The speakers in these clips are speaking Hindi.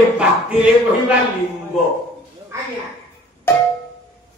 पुणी पातिरे कहवा लिंग आज्ञा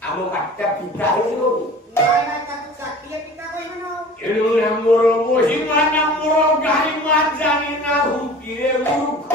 आम बाटा पिता हो ना ना ताकू चाकिले पिता कहबनो एणु हमर महिमा नामर गारिमा जानि ना हुतिरे मूर्ख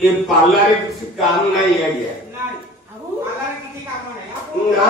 ये पार्लर किसी काम नहीं है ये नहीं अबू पार्लर किसी काम नहीं अबू ना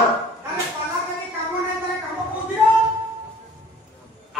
अरे पार्लर में काम नहीं तेरे काम को दियो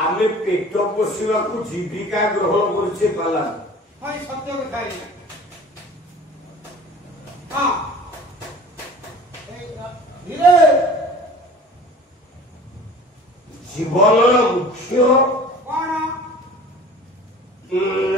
आमे पेट पोषिवा को जीविका ग्रहण करछे पार्लर भाई सत्य बताई हां धीरे जीवन मुख्य कौन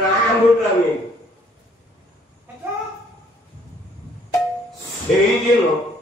नाम नहीं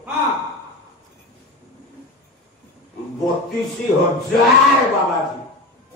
हाँ 32,000 बाबाजी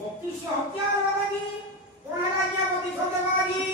32,000 बाबाजी कौन है राजा 32,000 बाबाजी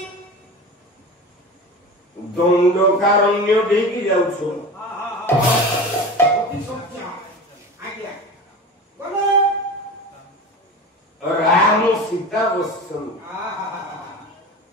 दंडकारण्य देकी जाऊ छो हां हां हां 32,000 आज्ञा बोलो राम सीता वसन हां हां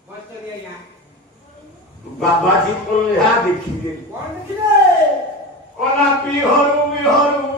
मस्त दिया यहां बाबाजी को यहाँ देखिए कौन देखिए कला बिहरु बिहरु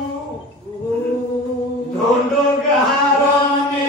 धोंडो गहारने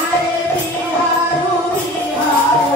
अरे बिहारू बिहारू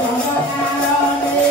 धोंडो गहारने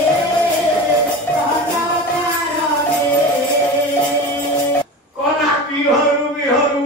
कला बिहरु बिहरु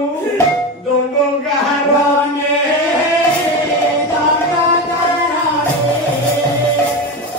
धोंडो गहारने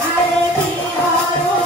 अरे बिहारू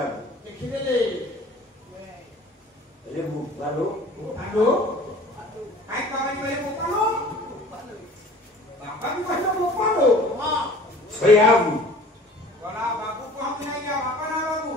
सीता ଦେଖିଦେଲେ अरे बुपालो ହାଲୋ କାଇଁ ବାବା କହିଲେ ବୋପାଲୋ ବାବା ବି କହିଲେ ବୋପାଲୋ ହଁ छयाबू ଗଲା ବାବୁ କହନ୍ତି ନାଇଁ ଯା ବାପା ନା ବାବୁ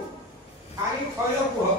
ଖାଲି ଛୟ କୁହ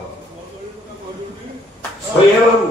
छयाबू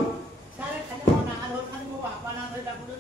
सारे खाली मो ना रो खाली मो बापा ना रे डाकुदे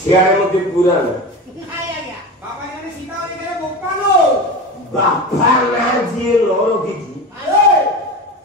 सियार मते पुराना हाय आया ବାବା ଜାने ସୀତା କହିଲେ ବୋପାଲୋ बापा ना जिए लरो किछि ଆରେ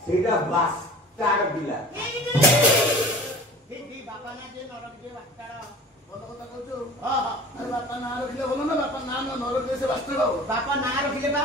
सेटा बास्टार बिला दी बापा ना जे नरक जे बास्तार ଭଲ କଥା କହୁଛୁ ହଁ ହଁ ଆରେ ବାପା ନାଁ ରଖିଲେ ଭଲ ନା ବାପା ନାଁ ନ ରଖିଲେ ସେ ବାସ୍ତବ ହବ बापा ना रखिले बा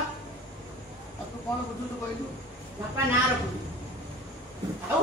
ଆଉ ତୁ କଣ ବୁଝୁଛୁ କହିଲୁ बापा ना रखिले आउ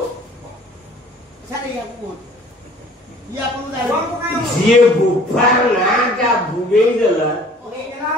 सारे या को ये आपन କଣ दाई ପକାयो जिए बुफा नाटा बुगेई देला ହେଇଗଲା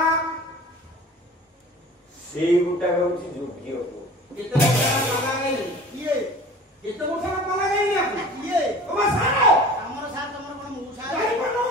सेई गुटा होची जोगियो को କେତେ ବର୍ଷ ପାଲା ଗଇଲେ ये କେତେ ବର୍ଷ ପାଲା ଗଇଲେ ଆପଣ ये ଓ ବା ସାର हमर साथ तमर कोन मु साथ ଜାଣି ପାରୁ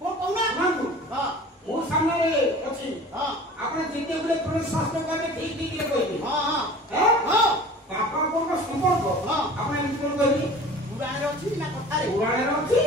को कहना ନାଙ୍କୁ हां ମୁଁ ସାମ୍ନାରେ ଅଛି हां ଆପଣ ଯେତେ ଗୁଡେ ପୁରୁଷ ଶାସ୍ତ୍ର କହିବେ ଠିକ ଠିକ କହିବେ हां हां ହେ हां ବାପା କୋନ ସମ୍ପର୍କ ହଁ। ଆପଣ ଏମିତି କଣ କହିବେ पुराण रे अछि ना कथा रे ପୁରାଣରେ ଅଛି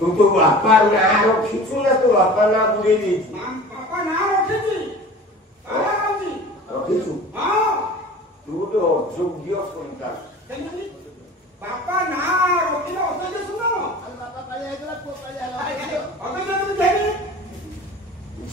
तू तो बापा ना रखिछु ना तो बापा ना बुगेई देछि ବାପା ନାଁ ରଖିଛି ତାହା ରହୁଛି रखिछु ହଁ तू तो अयोग्य सन्तान କେମିତି ବାପା ନାଁ ରଖିଲେ ଅସହ୍ୟ ଶୁଣ ଆରେ ବାପା ପାଳିଆ ହେଇଗଲା ପୁଅ ପାଳିଆ ହେଲା ଅସହ୍ୟ তুমি ଦେବି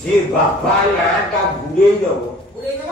जे बापा नाटा बुगेई दबो ଉଡେଇ ଦେବ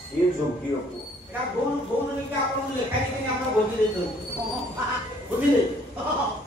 से जोग्य को এটা ভুল ভুল লিখে ଆପଣଙ୍କୁ ଲେଖା ଦେଇକି ଆପଣ ବୁଝି ଦେଇଛନ୍ତି ବୁଝିଲେ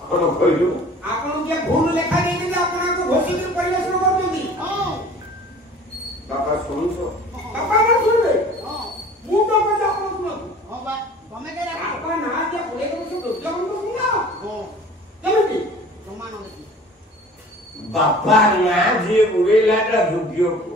कोन कहलु ଆପଣଙ୍କୁ କିଏ ଭୁଲ ଲେଖା ଦେଇଛନ୍ତି ଆପଣଙ୍କୁ ଘୋଷିକି ପରିବେଷଣ କରୁଛନ୍ତି हां बापा सुनुछो ବାପା ନା ଶୁଣିବେ हां ମୁଁ ତ କହୁଛି ଆପଣ ଶୁଣନ୍ତୁ हां बा तमे के राखो ବାପା ନାଁ ଯେ ଉଡେଇ ଦେବ ସେ ଦୁର୍ଗା ମନ୍ଦିର ଶୁଣ हां କେମିତି प्रमाण देखि बापा ना जे बुगेइलाटा जोग्य को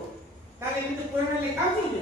ତାହେଲେ ଏମିତି ପୁରାଣ ଲେଖା ଅଛି କି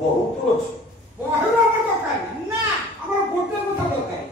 बहुत अछि ବହିର ଆମର ଦରକାର ना ଆମର ଗୋଟେ କଥା ଦରକାର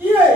କିଏ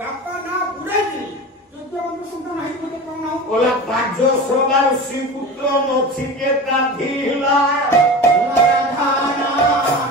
ବାପା ନାଁ ଉଡେଇକି ଦୁର୍ଗା ମନ୍ଦିର ସନ୍ତାନ ହେଇକି ମୋତେ କଣ ନାଁ ओला पाजो सबार श्रीपुत्र नचिकेता धिला राधाना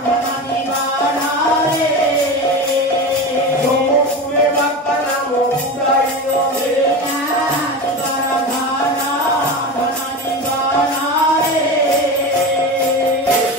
धनी बाणा रे जोमुरे बापा नाम उडाइलो रे राधाना धनी बाणा रे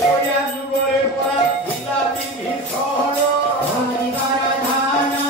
कोया जुगरे परा धिला विभीषण धनी राधाना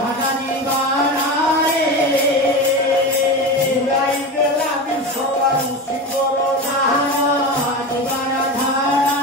धनी बाणा रे उडाइ देला विश्वास सिंगर धनी राधाना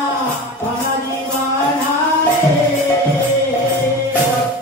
धनी बाणा रे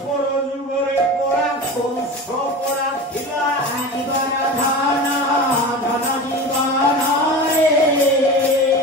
पर जुगरे परा कंस परा धिला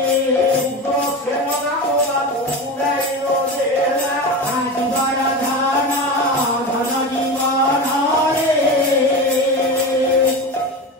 उग्रसेन नाम बाबू उडाइलो देला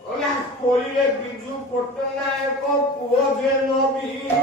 ओला कोलिले बिजू पट्टनायक पुओ जे नबीन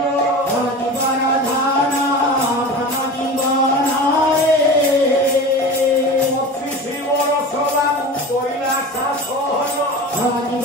पच्चीस बरस बाबू कइला शासन कलिंग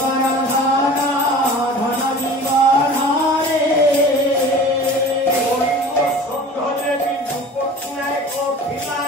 संघले बिजू पट्टनायक थिला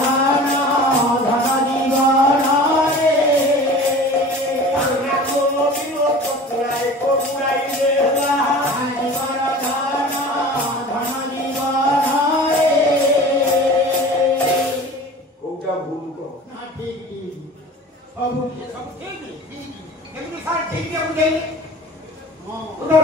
नाम नबीन पट्टनायक उडाइ देला कोटा भूल को ସବୁ ଠିକ କେମିତି ସାର୍ ଠିକ ବୁଝେଇଲେ ଉଧର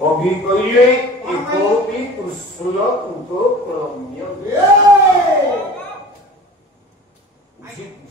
कवि कहिए एकोपि कृष्ण तुतो प्रम्य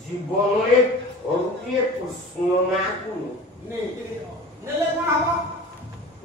जीवନରେ ଥରୁଟିଏ କୃଷ୍ଣ ନାଁକୁ ନେଲେ କଣ ହବ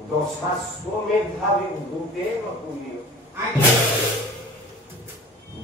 ଦଶାଶ୍ୱମେଧାବି ଭୂତେ ନକୁଲ୍ୟ ଆଜ୍ଞା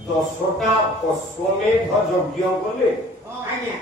10ଟା ଅଶ୍ୱମେଧ ଯଜ୍ଞ କଲେ ଆଜ୍ଞା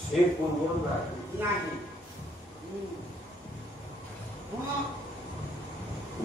ସେ ପୂର୍ବ ନାହିଁ ନାହିଁ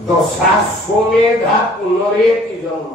ଦଶାଶ୍ୱମେଧା ପୁନରେତି ଜନ୍ମ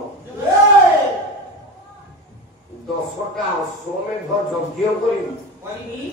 10ଟା ଅଶ୍ୱମେଧ ଯଜ୍ଞ କରି କରିବି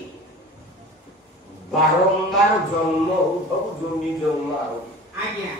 ବାରମ୍ବାର ଜନ୍ମ ହଉଥାଉ ଜମି ଜନ୍ମ ଆଉ ଆଜ୍ଞା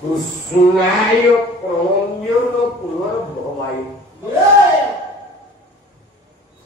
କୃଷ୍ଣାୟ କ୍ରୌଞ୍ଜନ ପୁନର୍ଭବାୟ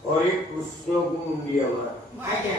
ହରେ କୃଷ୍ଣକୁ ମୁଣ୍ଡିଆ ମାର ଆଜ୍ଞା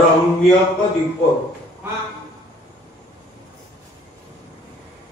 ରମ୍ୟକ ଦୀପ ହଁ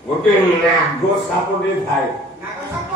ଗୋଟେ ନାଗ ସାପଟେ ଥାଏ ନାଗ ସାପ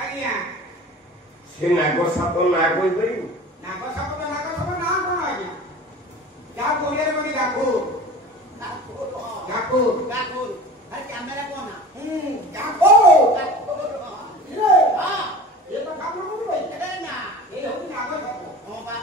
ଆଜ୍ଞା ସେ ନାଗ ସାପ ନାଁ କହିପାରିବୁ ନାଗ ସାପ ତ ନାଗ ସାପ ନାଁ କଣ ଆଜ୍ଞା ଯାହା କୋରିଆରେ କହନ୍ତି ଗାକୁର ଗାକୁର ଗାକୁର ଆରେ କ୍ୟାମେରା କୋନ ଗାକୁର ଗାକୁର ଇରେ ହଁ ଏ ତ କାମ କରୁଛି ଭାଇ ଏରେ ନା ଏ ହଉଛି ନାଗ ସାପ ହଁ ବା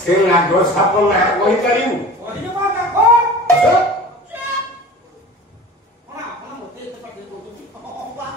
ସେ ନାଗ ସାପ ନାଁ କହିପାରିବୁ କହିଲେ କଣ ଗାକୁର କଣ ଆପଣ ମୋତେ ଏତେ ପାଟି କରୁଛନ୍ତି ହଁ ବା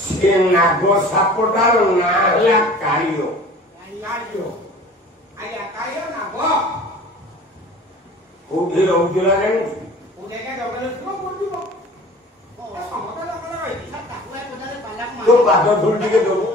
ସେ ନାଗ ସାପଟାର ନାଁ ହେଲା କାଳିଅ କାଳିଅ ଆଜ୍ଞା କାଳିଅ ନାଗ କୋଉଠି ରହୁଥିଲା ଜାଣିଛୁ କୋଉ ଜାଗା ଜଙ୍ଗଲ ଥିବ କୋଉଠି ଥିବ ସମସ୍ତ ଜଙ୍ଗଲ ରହିଛି ତାକୁ ପଦାରେ ପାଲାକୁ ତୋ ପାଦ ଧୂଳି ଟିକେ ଦବୁ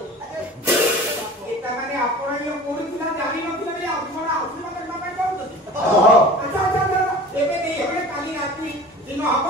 ଏଟା ମାନେ ଆପଣ ଇଏ କୋଉଠି ଥିଲା ଜାଣିନଥିଲେ ବୋଲି ଆପଣ ଆଉଥରେ କରିବା ପାଇଁ କରୁଛନ୍ତି ଓହୋ। ଆଚ୍ଛା ଆଚ୍ଛା ଆଚ୍ଛା ଏବେ ନେଇ ହେବେ କାଲି ରାତ୍ରି ଦିନ ହବ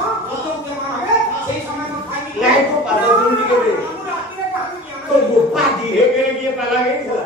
ଉଦ୍ୟମାନ ହେବେ ସେଇ ସମୟ ଖାଇବି ନାଇଁ ତୋ ପାଦ ଧୂଳି ଟିକେ ଦେ ମୁଁ ରାତିରେ କାହାକୁ ତୋ ଗୋପା ଦିହେ କେରେ କିଏ ପାଲା ହେଇଥିଲା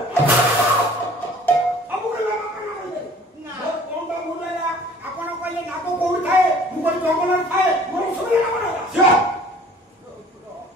ସବୁ କହିଲେ ଆପଣ କଣ କହିଲେ ନା ମୋର କଣଟା ଭୁଲ ହେଲା ଆପଣ କହିଲେ ନାଗ କୋଉଠି ଥାଏ ମୁଁ କହିଲି ଜଙ୍ଗଲରେ ଥାଏ ମୋର ସୁବିଧା କଣ ହେଲା ଯା।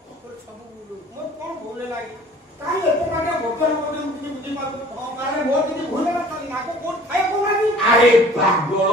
ମୋର କଣ ଭୁଲ ହେଲା କାହିଁ ଏତେ ବାଟ ବର୍ତ୍ତମାନ ମଧ୍ୟ ମୁଁ କିଛି ବୁଝିପାରୁନି ତାହେଲେ ମୋର କିଛି ଭୁଲ ହେଲା ତାହେଲେ ନାଗ କୋଉଠି ଥାଏ କହୁନାହାନ୍ତି ଆରେ ପାଗଳ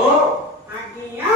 ଆଜ୍ଞା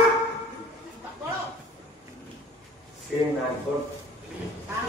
ପାଗଳ ସେ ନାଗ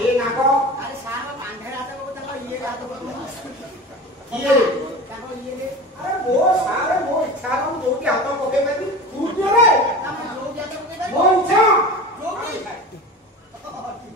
ଏ ନାଗ ଆରେ ସାର ପାଣ୍ଢେରା ହାତ କବୁ ତାଙ୍କ ଇଏ ହାତ କବୁ କିଏ ତାଙ୍କ ଇଏ ଆରେ ମୋ ସାରେ ମୋ ଇଚ୍ଛା ମୁଁ ଯୋଉଠି ହାତ ପକେଇ ପାରିବି ସୂର୍ଯ୍ୟରେ ତାଙ୍କ ଯୋଉ ହାତ ପକେଇ ମୋ ଇଚ୍ଛା ଯୋଉଠି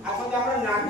ଆସନ୍ତୁ ଆମର ନାଗ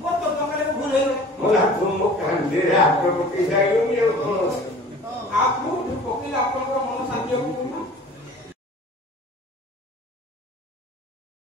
ମୋର ତ ଜଙ୍ଗଲରେ ଭୁଲ ହେଇଗଲା ମୋ କାନ୍ଦିରେ ହାତ ପକେଇ ସାରିଲୁଣି ଆଉ କଣ ଆପଣ